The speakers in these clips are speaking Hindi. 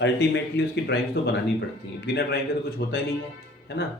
अल्टीमेटली उसकी ड्राइंग्स तो बनानी पड़ती हैं, बिना ड्राइंग के तो कुछ होता ही नहीं है ना।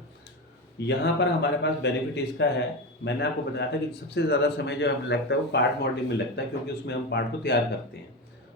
यहाँ पर हमारे पास बेनिफिट इसका है, मैंने आपको बताया था कि सबसे ज़्यादा समय जो हमें लगता है वो पार्ट मॉडलिंग में लगता है, क्योंकि उसमें हम पार्ट को तैयार करते हैं।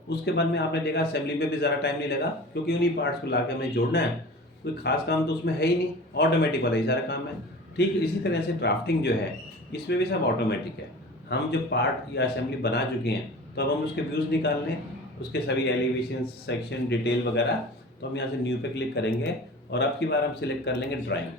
उसके बाद में आपने देखा असेंबली में भी ज़्यादा टाइम नहीं लगा, क्योंकि उन्हीं पार्ट्स को ला के हमें जोड़ना है, कोई खास काम तो उसमें है ही नहीं, ऑटोमेटिक वाला ही सारा काम है। ठीक इसी तरह से ड्राफ्टिंग जो है इसमें भी सब ऑटोमेटिक है। हम जो पार्ट या असेंबली बना चुके हैं तो अब हम उसके व्यूज़ निकाल लें, उसके सभी एलिवेशन सेक्शन डिटेल वगैरह, तो हम यहाँ से न्यू पे क्लिक करेंगे और अब की बार हम सिलेक्ट कर लेंगे ड्राइंग।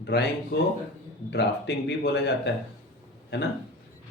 ड्राइंग को ड्राफ्टिंग भी बोला जाता है ना,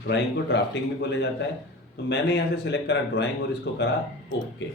ड्राइंग को ड्राफ्टिंग भी बोला जाता है। तो मैंने यहाँ से सिलेक्ट करा ड्राइंग और इसको करा ओके।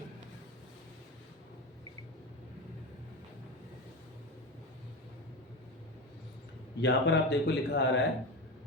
यहाँ पर आप देखो लिखा आ रहा है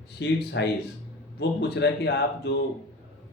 शीट साइज, वो पूछ रहा है कि आप जो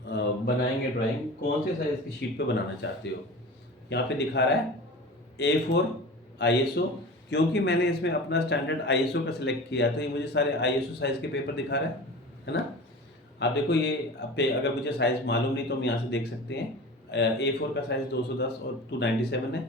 बनाएंगे ड्राइंग कौन से साइज की शीट पे बनाना चाहते हो। यहाँ पे दिखा रहा है A4 ISO, क्योंकि मैंने इसमें अपना स्टैंडर्ड ISO का सिलेक्ट किया तो ये मुझे सारे ISO साइज़ के पेपर दिखा रहा है ना। आप देखो ये पे अगर मुझे साइज़ मालूम नहीं तो हम यहाँ से देख सकते हैं। A4 का साइज़ 210 और 297 है,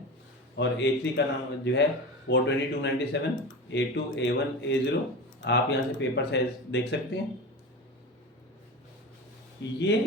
और A3 का नाम जो है 420 297, A2 A1 A0, आप यहाँ से पेपर साइज़ देख सकते हैं। ये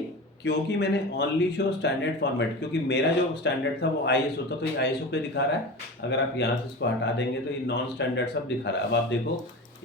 क्योंकि मैंने ओनली शो स्टैंडर्ड फॉर्मेट, क्योंकि मेरा जो स्टैंडर्ड था वो ISO था तो ये ISO पे दिखा रहा है। अगर आप यहाँ से इसको हटा देंगे तो ये नॉन स्टैंडर्ड सब दिखा रहा है। अब आप देखो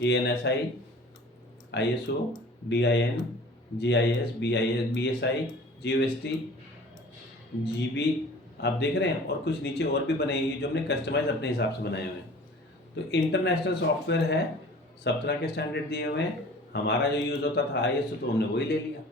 ANSI ISO DIN GIS BIS BSI GOST GB, आप देख रहे हैं, और कुछ नीचे और भी बने हैं जो हमने कस्टमाइज अपने हिसाब से बनाए हुए हैं। तो इंटरनेशनल सॉफ्टवेयर है, सब तरह के स्टैंडर्ड दिए हुए हैं। हमारा जो यूज़ होता था ISO तो हमने वही ले लिया।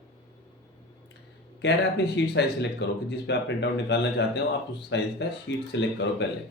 कह रहा है अपनी शीट साइज सिलेक्ट करो कि जिस पे आप प्रिंट आउट निकालना चाहते हो आप उस साइज़ का शीट सिलेक्ट करो पहले।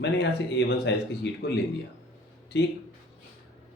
मैंने यहाँ से A1 साइज़ की शीट को ले लिया। ठीक,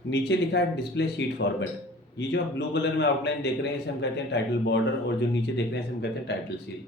नीचे लिखा है डिस्प्ले शीट फॉर्मेट। ये जो आप ब्लू कलर में आउटलाइन देख रहे हैं इसे हम कहते हैं टाइटल बॉर्डर, और जो नीचे देख रहे हैं इसे हम कहते हैं टाइटल सील।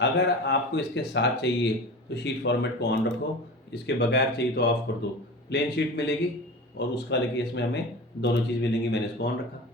अगर आपको इसके साथ चाहिए तो शीट फॉर्मेट को ऑन रखो, इसके बगैर चाहिए तो ऑफ कर दो। प्लेन शीट मिलेगी और उसका लेके इसमें हमें दोनों चीज़ मिलेंगी, मैंने इसको ऑन रखा।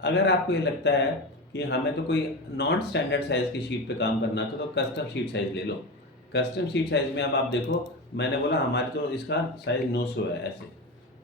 अगर आपको ये लगता है कि हमें तो कोई नॉन स्टैंडर्ड साइज़ की शीट पे काम करना था तो कस्टम शीट साइज़ ले लो। कस्टम शीट साइज़ में अब आप देखो मैंने बोला हमारे तो इसका साइज़ 900 है ऐसे,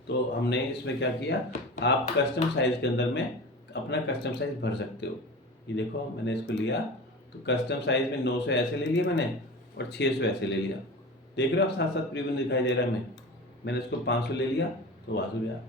तो हमने इसमें क्या किया, आप कस्टम साइज़ के अंदर में अपना कस्टम साइज़ भर सकते हो। ये देखो मैंने इसको लिया तो कस्टम साइज़ में 900 ऐसे ले लिया मैंने और 600 ऐसे ले लिया। देख रहे हो आप साथ साथ प्रीव्यू दिखाई दे रहा है। मैंने इसको 500 ले लिया तो वहाँ से गया।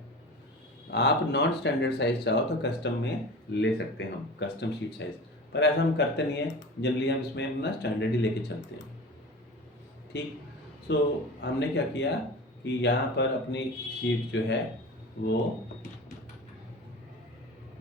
आप नॉन स्टैंडर्ड साइज चाहो तो कस्टम में ले सकते हैं हम कस्टम शीट साइज, पर ऐसा हम करते नहीं है, जनरली हम इसमें अपना स्टैंडर्ड ही लेके चलते हैं। ठीक, सो हमने क्या किया कि यहाँ पर अपनी शीट जो है वो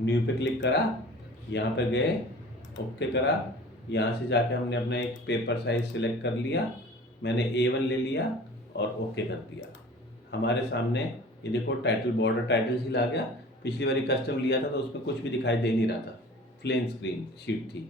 न्यू पे क्लिक करा, यहाँ पे गए ओके करा, यहाँ से जाके हमने अपना एक पेपर साइज सिलेक्ट कर लिया, मैंने A1 ले लिया और ओके कर दिया। हमारे सामने ये देखो टाइटल बॉर्डर टाइटल सील आ गया। पिछली बारी कस्टम लिया था तो उसमें कुछ भी दिखाई दे नहीं रहा था, प्लेन स्क्रीन शीट थी।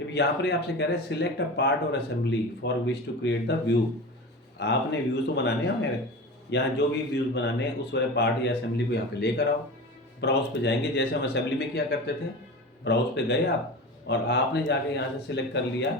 अब यहाँ पर आपसे कह रहे हैं select a part or assembly for which to create the view. आपने व्यूज़ तो बनाने हैं हमें, यहाँ जो भी व्यूज़ बनाने हैं उस वाले पार्ट या असेंबली को यहाँ पे लेकर आओ। ब्राउज पे जाएंगे, जैसे हम असेंबली में क्या करते थे, ब्राउज पे गए आप और आपने जाके यहाँ से सिलेक्ट कर लिया।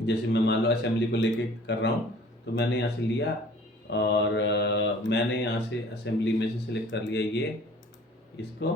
जैसे मैं मान लो असेंबली को लेके कर रहा हूँ तो मैंने यहाँ से लिया और मैंने यहाँ से असेंबली में से सिलेक्ट कर लिया ये, इसको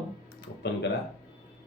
ओपन करा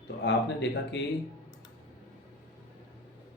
तो आपने देखा कि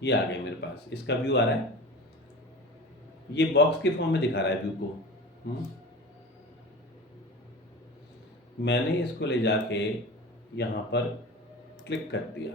ये आ गया मेरे पास, इसका व्यू आ रहा है, ये बॉक्स के फॉर्म में दिखा रहा है व्यू को। मैंने इसको ले जाके यहाँ पर क्लिक कर दिया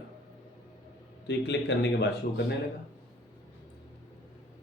तो ये क्लिक करने के बाद शो करने लगा।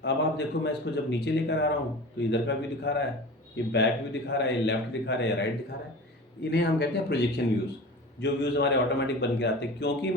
अब आप देखो मैं इसको जब नीचे लेकर आ रहा हूँ तो इधर का व्यू दिखा रहा है, ये बैक व्यू दिखा रहा है, ये लेफ्ट दिखा रहा है, राइट दिखा रहा है। इन्हें हम कहते हैं प्रोजेक्शन व्यूज़, जो व्यूज़ हमारे ऑटोमेटिक बन के आते हैं क्योंकि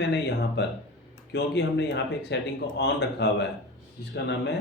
हमने यहाँ पे एक सेटिंग को ऑन रखा हुआ है जिसका नाम है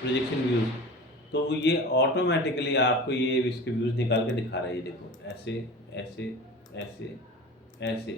प्रोजेक्शन व्यूज़। तो ये ऑटोमेटिकली आपको ये इसके व्यूज़ निकाल के दिखा रहा है। ये देखो ऐसे ऐसे ऐसे ऐसे,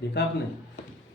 देखा आपने,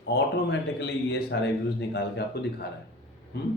ऑटोमेटिकली ये सारे व्यूज़ निकाल के आपको दिखा रहा है।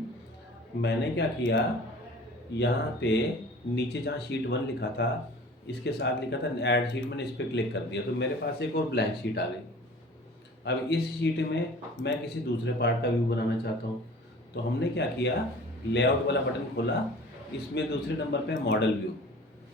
मैंने क्या किया, यहाँ पे नीचे जहाँ शीट 1 लिखा था इसके साथ लिखा था ऐड शीट, मैंने इस पर क्लिक कर दिया तो मेरे पास एक और ब्लैंक शीट आ गई। अब इस शीट में मैं किसी दूसरे पार्ट का व्यू बनाना चाहता हूँ, तो हमने क्या किया, लेआउट वाला बटन खोला, इसमें दूसरे नंबर पे मॉडल व्यू।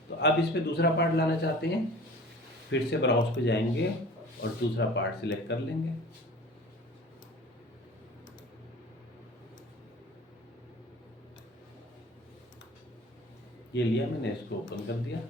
तो अब इस पर दूसरा पार्ट लाना चाहते हैं, फिर से ब्राउज पे जाएंगे और दूसरा पार्ट सिलेक्ट कर लेंगे। ये लिया मैंने, इसको ओपन कर दिया।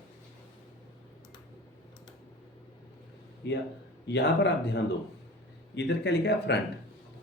या यहाँ पर आप ध्यान दो, इधर क्या लिखा है, फ्रंट।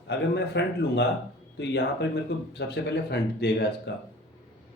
अगर मैं फ्रंट लूँगा तो यहाँ पर मेरे को सबसे पहले फ्रंट देगा इसका,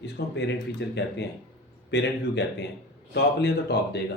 इसको हम पेरेंट फीचर कहते हैं, पेरेंट व्यू कहते हैं। टॉप लिया तो टॉप देगा,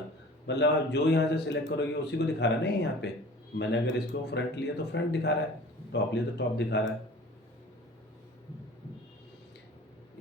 मतलब आप जो यहाँ से सिलेक्ट करोगे उसी को दिखा रहा है ना। यहाँ पे मैंने अगर इसको फ्रंट लिया तो फ्रंट दिखा रहा है, टॉप लिया तो टॉप दिखा रहा है।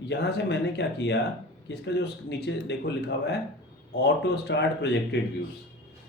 यहाँ से मैंने क्या किया कि इसका जो नीचे देखो लिखा हुआ है ऑटो स्टार्ट प्रोजेक्टेड व्यूज़,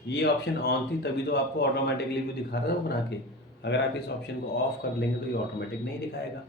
ये ऑप्शन ऑन थी तभी तो आपको ऑटोमेटिकली व्यू दिखा रहा था बना के। अगर आप इस ऑप्शन को ऑफ कर लेंगे तो ये ऑटोमेटिक नहीं दिखाएगा।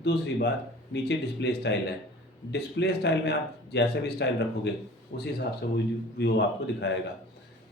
दूसरी बात, नीचे डिस्प्ले स्टाइल है, डिस्प्ले स्टाइल में आप जैसे भी स्टाइल रखोगे उसी हिसाब से वो व्यू आपको दिखाएगा।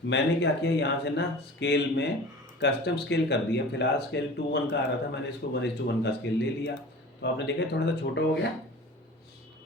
मैंने क्या किया, यहाँ से ना स्केल में कस्टम स्केल कर दिया। फिलहाल स्केल 2:1 का आ रहा था, मैंने इसको 1:1 का स्केल ले लिया। तो आपने देखा थोड़ा सा छोटा हो गया,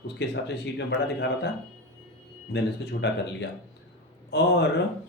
उसके हिसाब से शीट में बड़ा दिखा रहा था, मैंने इसको छोटा कर लिया। और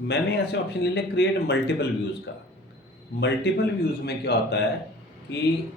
मैंने यहाँ से ऑप्शन ले लिया क्रिएट मल्टीपल व्यूज़ का। मल्टीपल व्यूज़ में क्या होता है कि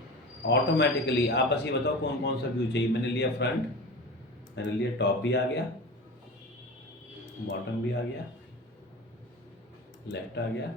ऑटोमेटिकली आप बस ये बताओ कौन कौन सा व्यू चाहिए। मैंने लिया फ्रंट, मैंने लिया टॉप भी आ गया, बॉटम भी आ गया, लेफ्ट आ गया,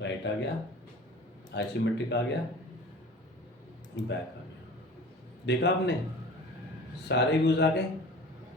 राइट आ गया, आइसोमेट्रिक आ गया, बैक आ गया। देखा आपने, सारे व्यूज़ आ गए।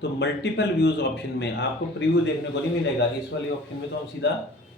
तो मल्टीपल व्यूज़ ऑप्शन में आपको प्रीव्यू देखने को नहीं मिलेगा। इस वाले ऑप्शन में तो हम सीधा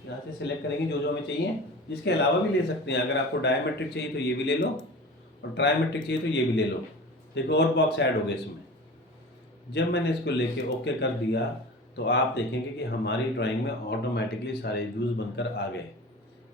यहाँ से सिलेक्ट करेंगे जो जो हमें चाहिए। इसके अलावा भी ले सकते हैं, अगर आपको डायमेट्रिक चाहिए तो ये भी ले लो, और ट्रायमेट्रिक चाहिए तो ये भी ले लो। देखो और बॉक्स ऐड हो गए इसमें। जब मैंने इसको लेके ओके कर दिया तो आप देखेंगे कि हमारी ड्राइंग में ऑटोमेटिकली सारे व्यूज़ बनकर आ गए।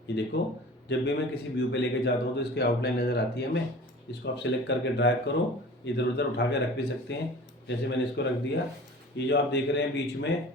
ये देखो, जब भी मैं किसी व्यू पे लेके जाता हूँ तो इसकी आउटलाइन नज़र आती है हमें। इसको आप सिलेक्ट करके ड्रैग करो, इधर उधर उठा के रख भी सकते हैं। जैसे मैंने इसको रख दिया, ये जो आप देख रहे हैं बीच में,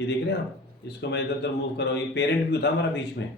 ये देख रहे हैं आप, इसको मैं इधर उधर मूव कर रहा हूँ। ये पेरेंट व्यू था हमारा बीच में,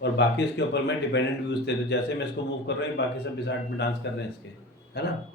और बाकी इसके ऊपर में डिपेंडेंट व्यूज़ थे। तो जैसे मैं इसको मूव कर रहा हूँ बाकी सब बिसाइड में डांस कर रहे हैं इसके, है ना।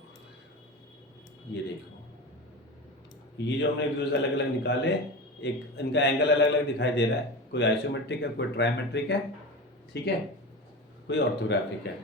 ये देखो, ये जो हमने व्यूज़ अलग अलग निकाले, एक इनका एंगल अलग अलग दिखाई दे रहा है, कोई आइसोमेट्रिक है, कोई ट्रायमेट्रिक है, ठीक है, कोई ऑर्थोग्राफिक है,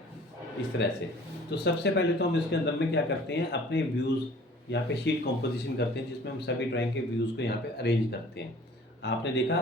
इस तरह से। तो सबसे पहले तो हम इसके अंदर में क्या करते हैं, अपने व्यूज़ यहाँ पे शीट कॉम्पोजिशन करते हैं, जिसमें हम सभी ड्राइंग के व्यूज़ को यहाँ पे अरेंज करते हैं। आपने देखा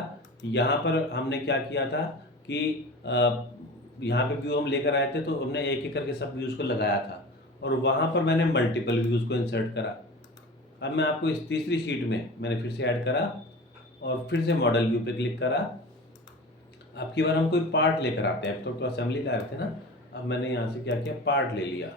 यहाँ पर हमने क्या किया था कि यहाँ पे व्यू हम लेकर आए थे, तो हमने एक एक करके सब व्यूज़ को लगाया था, और वहाँ पर मैंने मल्टीपल व्यूज़ को इंसर्ट करा। अब मैं आपको इस तीसरी शीट में मैंने फिर से ऐड करा और फिर से मॉडल व्यू पे क्लिक करा। अब की बार हम कोई पार्ट लेकर आते हैं, तो असेंबली लाए थे ना, अब मैंने यहाँ से क्या किया, पार्ट ले लिया।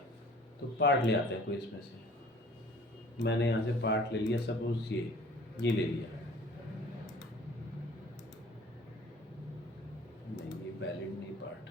तो पार्ट ले आते हैं कोई इसमें से, मैंने यहाँ से पार्ट ले लिया, सपोज ये ले लिया। नहीं, ये वैलिड नहीं पार्ट।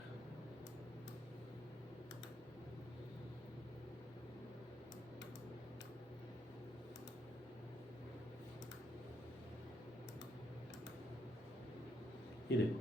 ये देखो,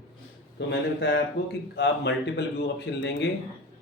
तो मैंने बताया आपको कि आप मल्टीपल व्यू ऑप्शन लेंगे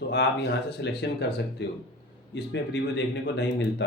तो आप यहाँ से सिलेक्शन कर सकते हो। इसमें प्रीव्यू देखने को नहीं मिलता,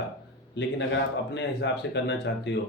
लेकिन अगर आप अपने हिसाब से करना चाहते हो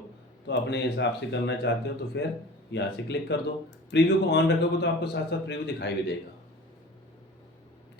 तो अपने हिसाब से करना चाहते हो तो फिर यहाँ से क्लिक कर दो। प्रीव्यू को ऑन रखोगे तो आपको साथ साथ प्रीव्यू दिखाई भी देगा,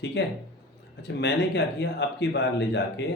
ठीक है। अच्छा, मैंने क्या किया, अब की बार ले जाके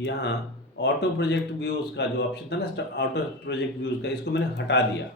यहाँ ऑटो प्रोजेक्ट व्यूज़ का जो ऑप्शन था ना, ऑटो प्रोजेक्ट व्यूज़ का, इसको मैंने हटा दिया।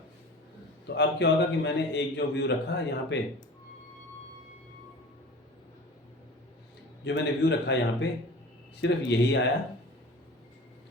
तो अब क्या होगा कि मैंने एक जो व्यू रखा यहाँ पे, जो मैंने व्यू रखा यहाँ पे, सिर्फ यही आया।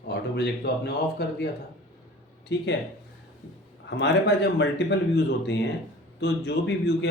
ऑटो प्रोजेक्ट तो आपने ऑफ कर दिया था, ठीक है। हमारे पास जब मल्टीपल व्यूज़ होते हैं तो जो भी व्यू के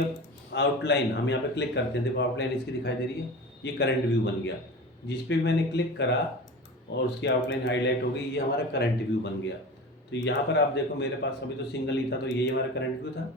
आउटलाइन हम यहाँ पे क्लिक करते हैं, देखो आउटलाइन इसकी दिखाई दे रही है, ये करंट व्यू बन गया। जिस पे भी मैंने क्लिक करा और उसकी आउटलाइन हाईलाइट हो गई, ये हमारा करंट व्यू बन गया। तो यहाँ पर आप देखो, मेरे पास अभी तो सिंगल ही था, तो यही हमारा करंट व्यू था।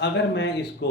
अगर मैं इसको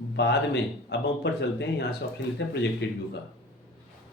बाद में, अब हम ऊपर चलते हैं, यहाँ से ऑप्शन लेते हैं प्रोजेक्टेड व्यू का,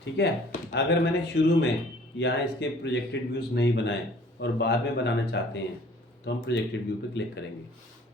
ठीक है। अगर मैंने शुरू में यहाँ इसके प्रोजेक्टेड व्यूज़ नहीं बनाए और बाद में बनाना चाहते हैं तो हम प्रोजेक्टेड व्यू पे क्लिक करेंगे।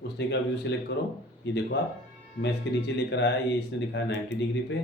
उसने का व्यू सिलेक्ट करो, ये देखो आप, मैं इसके नीचे लेकर आया, ये इसने दिखाया 90 डिग्री पे,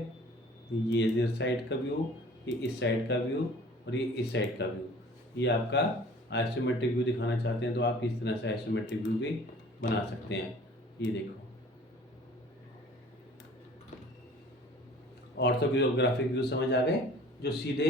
ये इस साइड का व्यू, ये इस साइड का व्यू और ये इस साइड का व्यू। ये आपका आइसोमेट्रिक व्यू दिखाना चाहते हैं तो आप इस तरह से आइसोमेट्रिक व्यू भी बना सकते हैं। ये देखो, ऑर्थोग्राफिक व्यू समझ आ गए, जो सीधे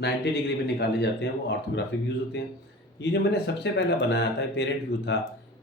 90 डिग्री पे निकाले जाते हैं वो ऑर्थोग्राफिक व्यूज होते हैं। ये जो मैंने सबसे पहला बनाया था पेरेंट व्यू था,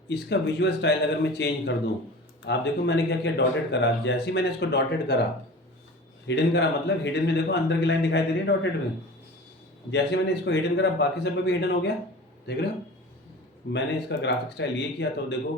इसका विजुअल स्टाइल अगर मैं चेंज कर दूं, आप देखो मैंने क्या किया, डॉटेड करा। जैसे ही मैंने इसको डॉटेड करा, हिडन करा, मतलब हिडन में देखो अंदर की लाइन दिखाई दे रही है डॉटेड में। जैसे मैंने इसको हिडन करा, बाकी सब में भी हिडन हो गया, देख रहे हो। मैंने इसका ग्राफिक स्टाइल ये किया तो देखो,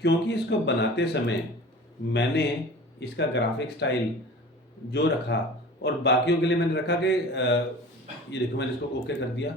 क्योंकि इसको बनाते समय मैंने इसका ग्राफिक स्टाइल जो रखा और बाकियों के लिए मैंने रखा कि ये देखो मैंने इसको ओके कर दिया,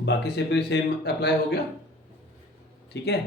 बाकी से भी सेम अप्लाई हो गया। ठीक है,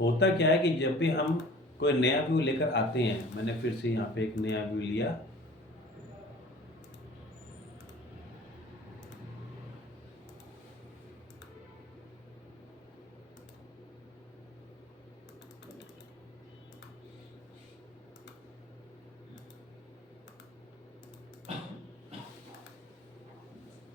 होता क्या है कि जब भी हम कोई नया व्यू लेकर आते हैं, मैंने फिर से यहाँ पे एक नया व्यू लिया,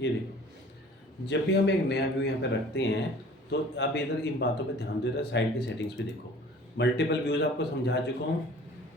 ये देखो, जब भी हम एक नया व्यू यहाँ पे रखते हैं तो आप इधर इन बातों पे ध्यान दे रहे, साइड की सेटिंग्स पे देखो। मल्टीपल व्यूज़ आपको समझा चुका हूँ,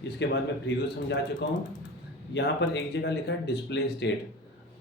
इसके बाद मैं प्रीव्यू समझा चुका हूँ। यहाँ पर एक जगह लिखा है display state,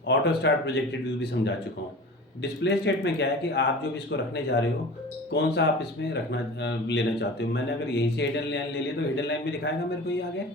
auto start projected view भी समझा चुका हूँ। डिस्प्ले स्टेट में क्या है कि आप जो भी इसको रखने जा रहे हो, कौन सा आप इसमें रखना लेना चाहते हो। मैंने अगर यहीं से हिडन लाइन ले ली तो हिडन लाइन भी दिखाएगा मेरे को ये आगे।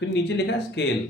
फिर नीचे लिखा है स्केल,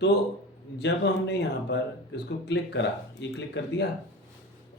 तो जब हमने यहाँ पर इसको क्लिक करा, ये क्लिक कर दिया,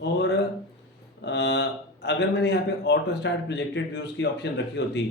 और अगर मैंने यहाँ पे ऑटो स्टार्ट प्रोजेक्टेड व्यूज़ की ऑप्शन रखी होती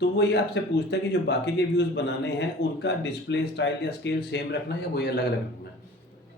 तो वो ये आपसे पूछता है कि जो बाकी के व्यूज़ बनाने हैं उनका डिस्प्ले स्टाइल या स्केल सेम रखना है या वही अलग अलग रखना है।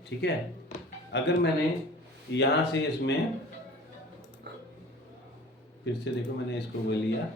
ठीक है, अगर मैंने यहाँ से इसमें फिर से देखो, मैंने इसको वो लिया,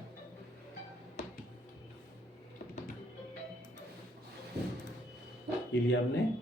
ये लिया आपने,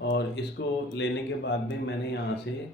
और इसको लेने के बाद में मैंने यहाँ से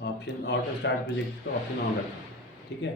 ऑप्शन ऑटो स्टार्ट प्रोजेक्ट का ऑप्शन ऑन रखा। ठीक है,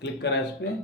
क्लिक करा इस पर,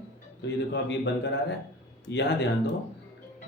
तो ये देखो अब ये बनकर आ रहा है। यहाँ ध्यान दो,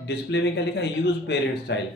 डिस्प्ले में क्या लिखा है, यूज़ पेरेंट स्टाइल।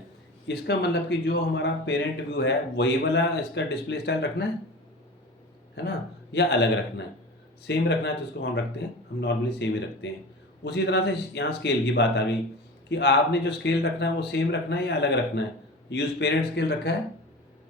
इसका मतलब कि जो हमारा पेरेंट व्यू है वही वाला इसका डिस्प्ले स्टाइल रखना है ना, या अलग रखना है। सेम रखना है तो इसको हम रखते हैं, हम नॉर्मली सेम ही रखते हैं। उसी तरह से यहाँ स्केल की बात आ गई कि आपने जो स्केल रखना है वो सेम रखना है या अलग रखना है। यूज़ पेरेंट स्केल रखा है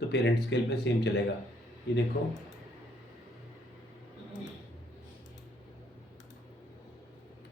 तो पेरेंट स्केल पे सेम चलेगा। ये देखो,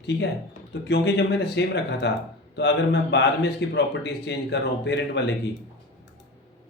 ठीक है, तो क्योंकि जब मैंने सेम रखा था तो अगर मैं बाद में इसकी प्रॉपर्टीज चेंज कर रहा हूँ पेरेंट वाले की,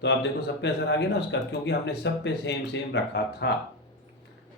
तो आप देखो सब पे असर आ गया ना उसका, क्योंकि हमने सब पे सेम सेम रखा था।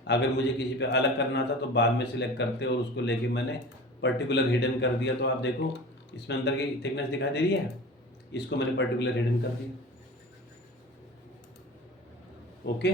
अगर मुझे किसी पे अलग करना था तो बाद में सिलेक्ट करते और उसको लेके मैंने पर्टिकुलर हिडन कर दिया, तो आप देखो इसमें अंदर की थिकनेस दिखाई दे रही है, इसको मैंने पर्टिकुलर हिडन कर दिया। ओके,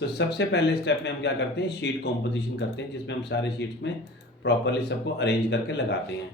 तो सबसे पहले स्टेप में हम क्या करते हैं, शीट कॉम्पोजिशन करते हैं, जिसमें हम सारे शीट्स में प्रॉपरली सबको अरेंज करके लगाते हैं।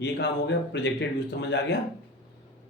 ये काम हो गया, प्रोजेक्टेड व्यू समझ आ गया।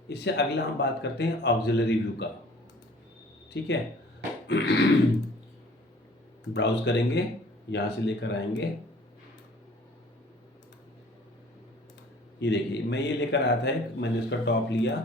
इससे अगला हम बात करते हैं ऑक्सिलरी व्यू का। ठीक है, ब्राउज करेंगे, यहाँ से लेकर आएंगे, ये देखिए मैं ये लेकर आया था एक, मैंने इसका टॉप लिया,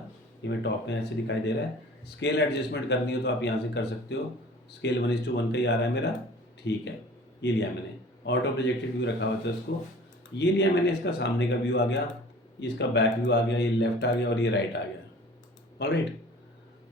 ये मैं टॉप में ऐसे दिखाई दे रहा है। स्केल एडजस्टमेंट करनी हो तो आप यहाँ से कर सकते हो, स्केल 1:1 का ही आ रहा है मेरा। ठीक है, ये लिया मैंने, ऑटो प्रोजेक्टेड व्यू रखा हुआ था उसको, ये लिया मैंने, इसका सामने का व्यू आ गया, इसका बैक व्यू आ गया, ये लेफ्ट आ गया और ये राइट आ गया। ऑलराइट,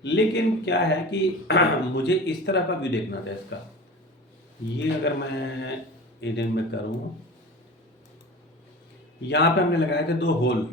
लेकिन क्या है कि मुझे इस तरह का व्यू देखना था इसका। ये अगर मैं एडिट में करूँ, यहाँ पे हमने लगाए थे 2 होल।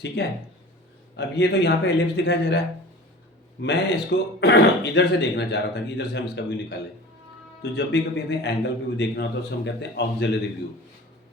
ठीक है, अब ये तो यहाँ पे एलिप्स दिखाई दे रहा है, मैं इसको इधर से देखना चाह रहा था कि इधर से हम इसका व्यू निकालें। तो जब भी कभी हमें एंगल पे व्यू देखना होता है तो हम कहते हैं ऑक्सिलरी व्यू।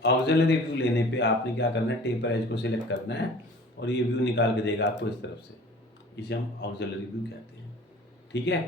ऑक्सिलरी व्यू लेने पे आपने क्या करना है, टेपर एज को सिलेक्ट करना है और ये व्यू निकाल के देगा आपको इस तरफ से, इसे हम ऑक्सिलरी व्यू कहते हैं। ठीक है,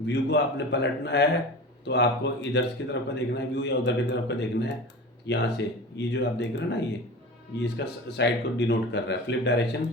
व्यू को आपने पलटना है तो आपको इधर की तरफ का देखना है व्यू या उधर की तरफ का देखना है। यहाँ से ये जो आप देख रहे हो ना, ये इसका साइड को डिनोट कर रहा है। फ्लिप डायरेक्शन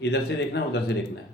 इधर से देखना है उधर से देखना है,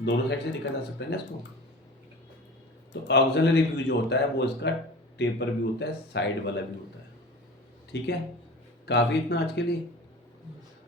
दोनों साइड से देखा जा सकता है ना इसको। तो ऑक्सिलरी व्यू जो होता है वो इसका टेपर व्यू होता है, साइड वाला व्यू होता है। ठीक है, काफ़ी इतना आज के लिए।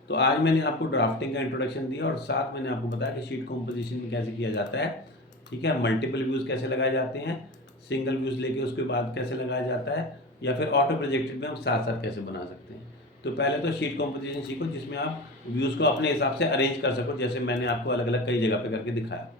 तो आज मैंने आपको ड्राफ्टिंग का इंट्रोडक्शन दिया और साथ मैंने आपको बताया कि शीट कॉम्पोजिशन कैसे किया जाता है। ठीक है, मल्टीपल व्यूज़ कैसे लगाए जाते हैं, सिंगल व्यूज़ लेके उसके बाद कैसे लगाया जाता है, या फिर ऑटो प्रोजेक्टेड में हम साथ साथ कैसे बना सकते हैं। तो पहले तो शीट कॉम्पोजिशन सीखो जिसमें आप व्यूज़ को अपने हिसाब से अरेंज कर सको, जैसे मैंने आपको अलग अलग कई जगह पे करके दिखाया।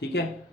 ठीक है,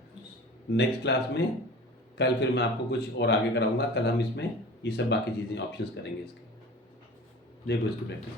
नेक्स्ट क्लास में कल फिर मैं आपको कुछ और आगे कराऊंगा। कल हम इसमें ये सब बाकी चीज़ें ऑप्शंस करेंगे इसके। देखो इसकी प्रैक्टिस।